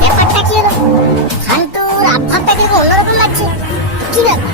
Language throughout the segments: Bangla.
ব্যাপারটা কি হলো? ফান্টুর আবহাওয়াটা কিন্তু অন্যরকম লাগছে। কি ব্যাপার?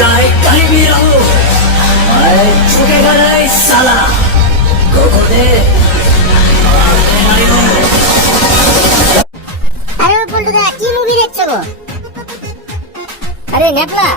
चाहे कहीं भी रहो मैं झुकेगा नहीं साला गोगो दे আরে বন্ধুরা কি মুভি দেখছো গো? আরে নেপলা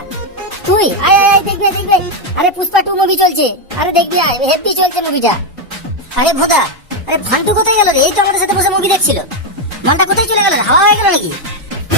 তুই আয় আয় আয় দেখবে দেখবে। আরে পুষ্পা 2 মুভি চলছে। আরে দেখবি আয়, হেভি চলছে মুভিটা। আরে ভোদা, আরে ফান্টু কোথায় গেল রে? এই তো আমাদের সাথে বসে মুভি দেখছিল। মালটা কোথায় চলে গেল? হাওয়া হয়ে গেল নাকি?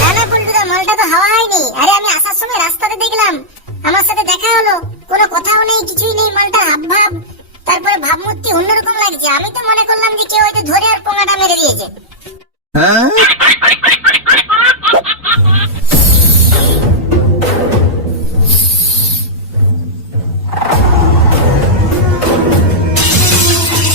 না না বন্ধুরা, মালটা তো হাওয়া হয়নি। আরে আমি আসার সময় রাস্তাতে দেখলাম, আমার সাথে দেখা হলো, কোনো কথাও নেই, কিছুই নেই। মালটার হাবভাব, তারপরে ভাবমূর্তি অন্যরকম লাগছে। আমি তো মনে করলাম যে কেউ হয়তো ধরে আর পোঙাটা মেরে দিয়েছে।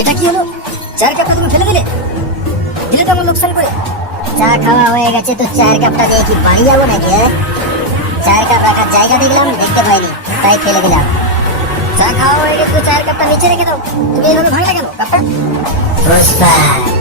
এটা কি হলো? চার কাপটা তুমি ফেলে দিলে? দিলে তো আমার লোকসান করে। চা খাওয়া হয়ে গেছে তো চার কাপটা দিয়ে কি বাড়ি যাবো নাকি? চার কাপ রাখার জায়গা দেখলাম, দেখতে পাইনি, তাই ফেলে দিলাম। চা খাওয়া হয়ে গেছে তো চার কাপটা নিচে রেখে দাও। তুমি এইভাবে ভাঙলে কেন কাপটা? পুষ্পা,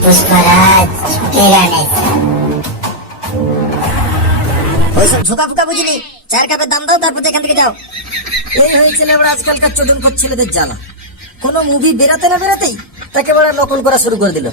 পুষ্পারাজ ছুটেগা নেই। ওইসব ঝোঁকা ফুকা বুঝিনি। চার কাপের দাম দাও, তারপর এখান থেকে যাও। এই হয়েছিল এবার আজকালকার চোদনখোর ছেলেদের জ্বালা। কোনো মুভি বেরাতে না বেরাতেই তাকে বড় নকল করা শুরু করে দিল।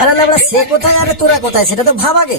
আরে লাবড়া সে কোথায় আরে তোরা কোথায় সেটা তো ভাব আগে।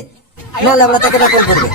না লাবড়া তাকে নকল করবে।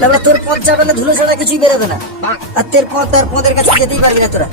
লাবড়া তোর পথ চাপালে ধুলো ছাড়া কিছুই বেরোবে না। আর তোর পথ আর পদের কাছে যেতেই পারবি না তোরা।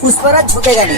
পুষ্পারাজ ঝুঁকে গেলি।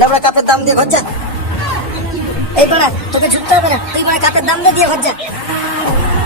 লাবড়া কাপের দাম দিয়ে ঘর যা। এই বড়া তোকে ঝুঁকতে হবে না, তুই বড়া কাপের দাম দিয়ে ঘর যা।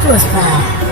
পুষ্পা,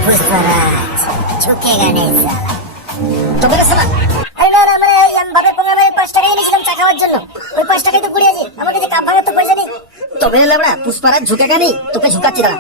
পুষ্পারাজ ঝুঁকেগা নেই তোকে সালা। আরে না না, মানে আমি ভাবে পোঙা মেরে 5 টাকা এনেছিলাম চা খাওয়ার জন্য। ওই 5 টাকাই তো কুড়িয়েছি, আমার কাছে কাপ ভাঙার তো পয়সা নেই। তবে লাবড়া পুষ্পারাজ ঝুঁকেগা নেই, তোকে ঝুঁকাচ্ছি দাঁড়া।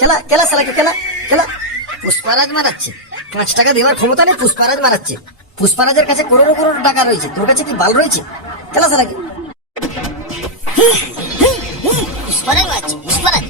খেলা খেলা সালাকে খেলা খেলা। পুষ্পারাজ মারাচ্ছে, 5 টাকা দেওয়ার ক্ষমতা নেই, পুষ্পারাজ মারাচ্ছে। পুষ্পারাজের কাছে করোড় করোড় টাকা রয়েছে, তোর কাছে কি বাল রয়েছে? খেলা সালাকে। পুষ্পারাজ মারছে, পুষ্পারাজ।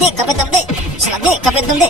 দে কাপের দাম দে, শালা দে কাপের দাম দে।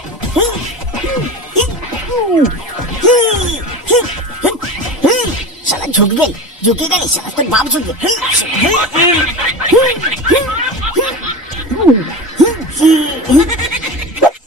শালা ঝুঁকবেন, ঝুঁকে গেলি শালা তোর বাপ ঝুঁকবে।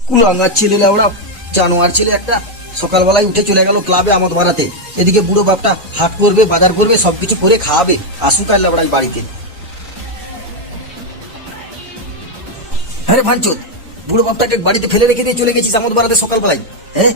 কুলাঙ্গার ছেলে লাউড়া, জানোয়ার ছেলে একটা। সকালবেলায় উঠে চলে গেল ক্লাবে আমোদ বাড়াতে। এদিকে বুড়ো বাপটা হাট করবে, বাজার করবে, সবকিছু করে খাওয়াবে। আসুক আর লাউড়াই বাড়িতে। হ্যাঁ ভাঞ্চুত, বুড়ো বাপটাকে বাড়িতে ফেলে রেখে দিয়ে চলে গেছিস আমোদ বাড়াতে সকালবেলায়। হ্যাঁ,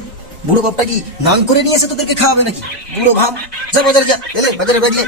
বুড়ো বাপটা কি নাম করে নিয়ে এসে তোদেরকে খাওয়াবে নাকি? বুড়ো ভাব, যা বাজারে যা। এলে বাজারে বেরিয়ে।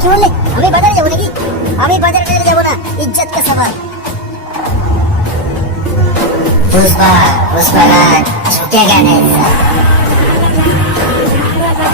কি বললে? আমি বাজারে যাবো নাকি? আমি বাজারে যাবো না, ইজ্জত কা সওয়াল। পুষ্পা, পুষ্পারাজ ঝুঁকেগা নেই।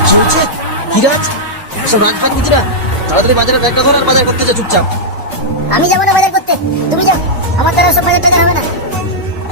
কি হচ্ছে? কিরাজ সব রাজপাট বুঝিরা, তাড়াতাড়ি বাজারে ব্যাগটা ধর আর বাজার করতে যা চুপচাপ। আমি যাবো না বাজার করতে, তুমি যাও। আমার দ্বারা সব বাজার টাকা হবে না।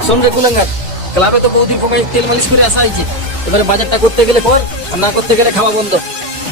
শোন রে কুলাঙ্গার, ক্লাবে তো বৌদির পোকায় তেল মালিশ করে আসা হয়েছে। এবারে বাজারটা করতে গেলে কর, আর না করতে গেলে খাওয়া বন্ধ।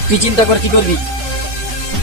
তুই চিন্তা কর কি করবি।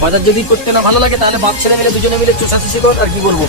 বাজার যদি করতে না ভালো লাগে তাহলে বাপ ছেলে মিলে দুজনে মিলে চুষাচুষি কর। আর কি করবো?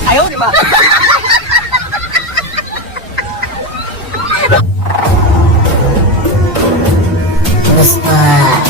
पुष्पा,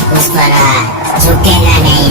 पुष्पाराज झुकेगा नहीं।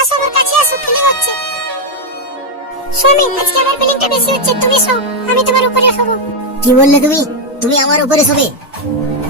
আসো আমার কাছে আসো, ফিলিং হচ্ছে। শোনি আজকে আমার ফিলিংটা বেশি হচ্ছে, তুমি শো, আমি তোমার উপরে শোবো। কি বললে তুমি? তুমি আমার উপরে শোবে?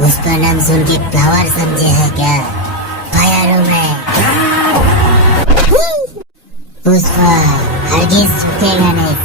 उसका नाम सुन के फ्लावर समझे है क्या? फायर हूँ मैं। पुष्पा हरगिज झुकेगा नहीं।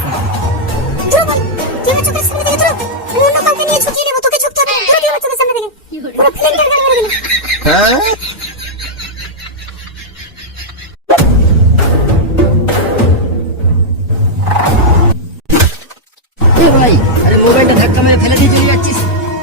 ভাই, আরে মোবাইলটা ধাক্কা মেরে ফেলে দিয়ে চলে যাচ্ছিস।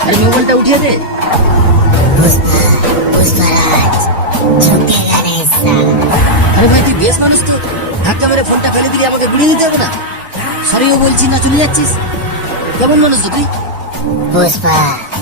আরে মোবাইলটা উঠিয়ে দে। पुष्पराज झुकेगा नहीं साला। আরে ভাই তুই বেশ মানুষ তো, ধাক্কা মেরে ফোনটা ফেলে দিলে আমাকে গুড়িয়ে দিতে হবে না? সরিও বলছি না, চলে যাচ্ছিস। কেমন মানুষ তুই? पुष्पा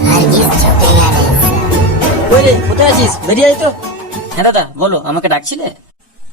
हरगिज झुकेगा नहीं। কই রে, কোথায় আছিস? বেরিয়ে আয় তো। হ্যাঁ দাদা বলো, আমাকে ডাকছিলে?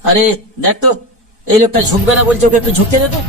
আরে দেখ তো, এই লোকটা ঝুঁকবে না বলছে, ওকে একটু ঝুঁকতে দে তো।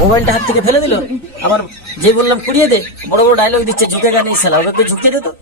মোবাইলটা হাত থেকে ফেলে দিল। আমার যে বললাম কুড়িয়ে দে, বড় বড় ডায়লগ দিচ্ছে, ঝুঁকে গানে শালা, ওকে একটু ঝুঁকে দে তো।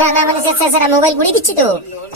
না না মানে স্যার স্যার স্যার মোবাইল গুড়িয়ে দিচ্ছি তো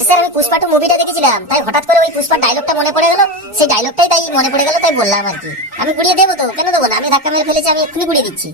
স্যার। আমি পুষ্পা টু মুভিটা দেখেছিলাম, তাই হঠাৎ করে ওই পুষ্পার ডায়লগটা মনে পড়ে গেল, সেই ডায়লগটাই তাই মনে পড়ে গেল, তাই বললাম আর কি। আমি গুড়িয়ে দেবো তো, কেন দেবো না, আমি ধাক্কা মেরে ফেলেছি, আমি এক্ষুনি গুড়িয়ে দিচ্ছি।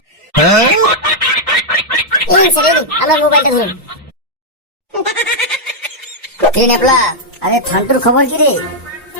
এই স্যার এই নিন, আমার মোবাইলটা ধরুন। কি নেপলা, আরে ফান্টুর খবর কি রে?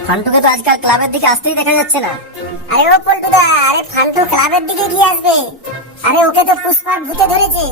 ফান্টুকে তো আজকাল ক্লাবের দিকে আসতেই দেখা যাচ্ছে না। আরে ও পল্টুদা, আরে ফান্টু ক্লাবের দিকে গিয়ে আসবে। আরে ওকে তো পুষ্পার ভূতে ধরেছে।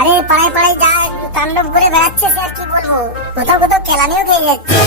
আরে পাড়ায় পাড়ায় যা তাণ্ডব করে বেড়াচ্ছে, সে আর কি বলবো, কোথাও কোথাও কেলানিও খেয়ে যাচ্ছে।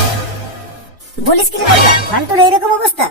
বলিস কি রে পাগলা, ফান্টুর এইরকম অবস্থা?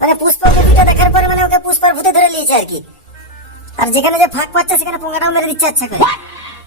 মানে পুষ্পা মুভিটা দেখার পরে মানে ওকে পুষ্পার ভূতে ধরে নিয়েছে আর কি। আর যেখানে যে ফাঁক পাচ্ছে সেখানে পোঙ্গাটাও মেরে দিচ্ছে আচ্ছা করে।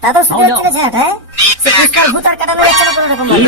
তা তো শুনে হচ্ছে না ঝাঁট, হ্যাঁ? সে পুষ্পার ভূত আর কাটানো যাচ্ছে না কোনো রকম ভাবে।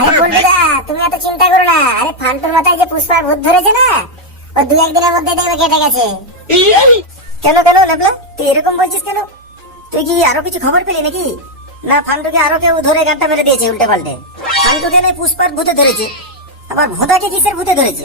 আরে পল্টুদা, তুমি এত চিন্তা করো না। আরে ফান্টুর মাথায় যে পুষ্পার ভূত ধরেছে না, ও 2-1 দিনের মধ্যে দেখবে কেটে গেছে। কেন কেন নেবলা, তুই এরকম বলছিস কেন? তুই কি আরো কিছু খবর পেলি নাকি? না ফান্টুকে আরো কেউ ধরে গাঁটটা মেরে দিয়েছে উল্টে পাল্টে? ফান্টুকে নেই পুষ্পার ভূতে ধরেছে, আবার ভোদাকে কিসের ভূতে ধরেছে?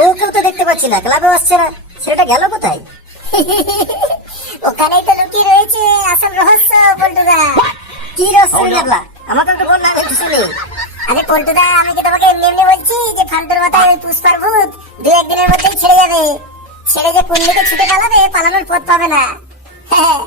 ও কেউ তো দেখতে পাচ্ছি না, ক্লাবেও আসছে না, সেটা গেল কোথায়? ওখানেই তো লুকিয়ে রয়েছে আসল রহস্য পল্টুদা। কি রহস্য নেবলা, আমাকে একটু বল না, আমি একটু শুনি। আরে পল্টুদা, আমি কি তোমাকে এমনি এমনি বলছি যে ফান্টুর মাথায় ওই পুষ্পার ভূত 2-1 দিনের মধ্যেই ছেড়ে যাবে। ছেড়ে যে কোন দিকে ছুটে পালাবে, পালানোর পথ পাবে না। হ্যাঁ,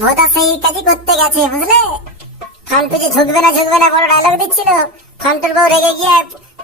ভোদা সেই কাজই করতে গেছে, বুঝলে? ফান্টু যে ঝুঁকবে না বড় ডায়লগ দিচ্ছিল, ফান্টুর বউ রেগে গিয়ে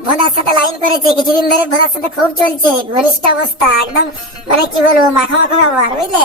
ভোদার সাথে লাইন করেছে। কিছুদিন ধরে ভোদার সাথে খুব চলছে, ঘনিষ্ঠ অবস্থা একদম, মানে কি বলবো, মাখামাখো ব্যবহার, বুঝলে?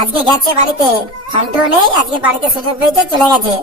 আজকে গেছে বাড়িতে, ফান্টু নেই, আজকে বাড়িতে সুযোগ পেয়েছে, চলে গেছে।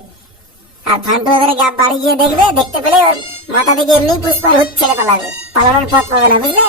আর ফান্টু এবারে বাড়ি গিয়ে দেখবে, দেখতে পেলে ওর মাথা থেকে এমনি পুষ্পার ভূত ছেড়ে পালাবে, পালানোর পথ পাবে না, বুঝলে?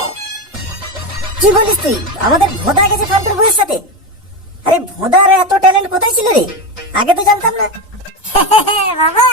কি বলিস তুই, আমাদের ভোদা গেছে ফান্টুর বউয়ের সাথে? আরে ভোদার এত ট্যালেন্ট কোথায় ছিল রে, আগে তো জানতাম না। বাবা,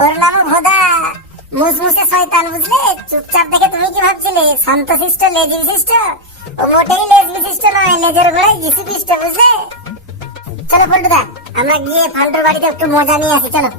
ওর নামও ভোদা, মুসমুসে শয়তান, বুঝলে? চুপচাপ দেখে তুমি কি ভাবছিলে শান্তশিষ্ট লেজ বিশিষ্ট? ও মোটেই লেজ বিশিষ্ট নয়, লেজের গোড়ায় যিশু খ্রিস্ট, বুঝলে? চলো পল্টুদা, আমরা গিয়ে ফান্টুর বাড়িতে একটু মজা নিয়ে আসি, চলো।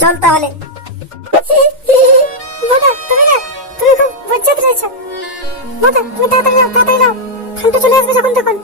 চল তাহলে। ভোদা, তুমি না, তুমি খুব বজ্জাত রয়েছো। ভোদা, তুমি তাড়াতাড়ি যাও, তাড়াতাড়ি যাও, ফান্টু চলে আসবে যখন তখন।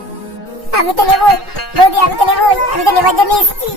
আমি তো নেবই বৌদি, আমি তো নেবই, আমি তো নেবার জন্য এসেছি।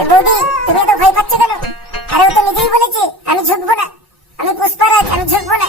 এ বৌদি, তুমি তো ভয় পাচ্ছ কেন? আরে ও তো নিজেই বলেছে আমি ঝুঁকবো না, আমি পুষ্পারাজ, আমি ঝুঁকবো না।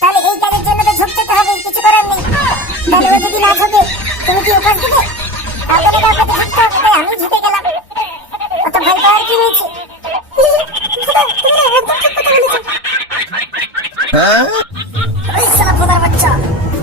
তাহলে এই কাজের জন্য তো ঝুঁকতে তো হবে, কিছু করার নেই। তাহলে ও যদি না ঝুঁকে, তুমি কি উপাস দেবে? কাউকে তো ঝুঁকতে হবে, তাই আমি ঝুঁকে গেলাম। অত ভয় পাওয়ার কি হয়েছে? তুমি না একদম ঠিক কথা বলেছো। এই শালা ভোদার বাচ্চা,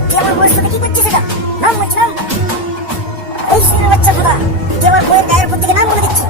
তুই আমার বউয়ের সাথে কি করছিস এটা? নাম বলছি নাম। এই শালা বাচ্চা ভোদা, তুই আমার বউয়ের গায়ের উপর থেকে নাম বলে দিচ্ছি।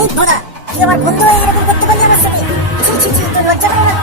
এই ভোদা, তুই আমার বন্ধু হয়ে এরকম করতে পারলি আমার সাথে? ছি ছি ছি, তোর লজ্জা করে না?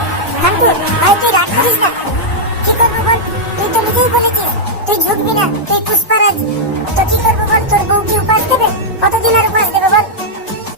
নান্টু, ভাই তুই রাগ করিস না। কি করবো বল, তুই তো নিজেই বলেছিস তুই ঝুঁকবি না, তুই পুষ্পারাজ। তো কি করবো বল, তোর বউ কি উপাস দেবে? কতদিন আর উপাস দেবে বল?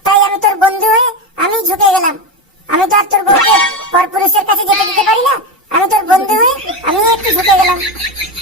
তাই আমি তোর বন্ধু হয়ে আমি ঝুঁকে গেলাম। আমি তো আর তোর বউকে পরপুরুষের কাছে যেতে দিতে পারি না। আমি তোর বন্ধু হয়ে আমি একটু ঝুঁকে গেলাম।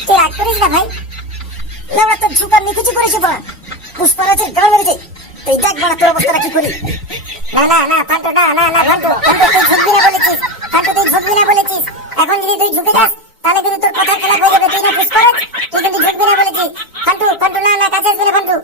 তুই রাগ করিস না ভাই। না আমরা তোর ঝুঁকার নিকুচি করেছি বলা, পুষ্পারাজের গান মেরেছে। তুই দেখ বলা তোর অবস্থাটা কি করি। না না না ফান্টু, না না না ফান্টু, ফান্টু তুই ঝুঁকবি না বলেছিস। ফান্টু তুই ঝুঁকবি না বলেছিস। এখন যদি তুই ঝুঁকে যাস, তাহলে কিন্তু তোর কথার খেলাপ হয়ে যাবে। তুই না পুষ্পারাজ, তুই কিন্তু ঝুঁকবি না বলেছিস। ফান্টু, ফান্টু না না, কাছে আসবি না ফান্টু।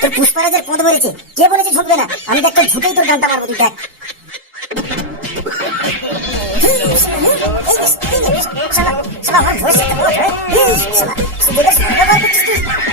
তোর পুষ্পারাজের পদ বলেছে, কে বলেছে ঝুঁকবে না? আমি দেখ তোর ঝুঁকেই তোর গানটা মারবো, তুই দেখ।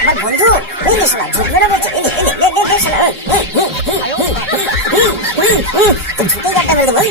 আমার বন্ধু এই নে শালা, ঝুঁকবে না বলছে, এই নে শালা, তোর ঝুঁকেই গানটা মেরে দেবো।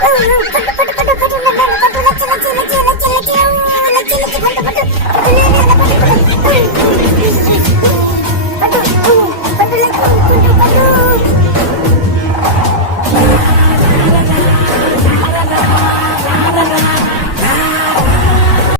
ফান্টু, ফান্টু, ফান্টু, ফান্টু, ফান্টু, ফান্টু, ফান্টু, লাগছে, লাগছে, লাগছে।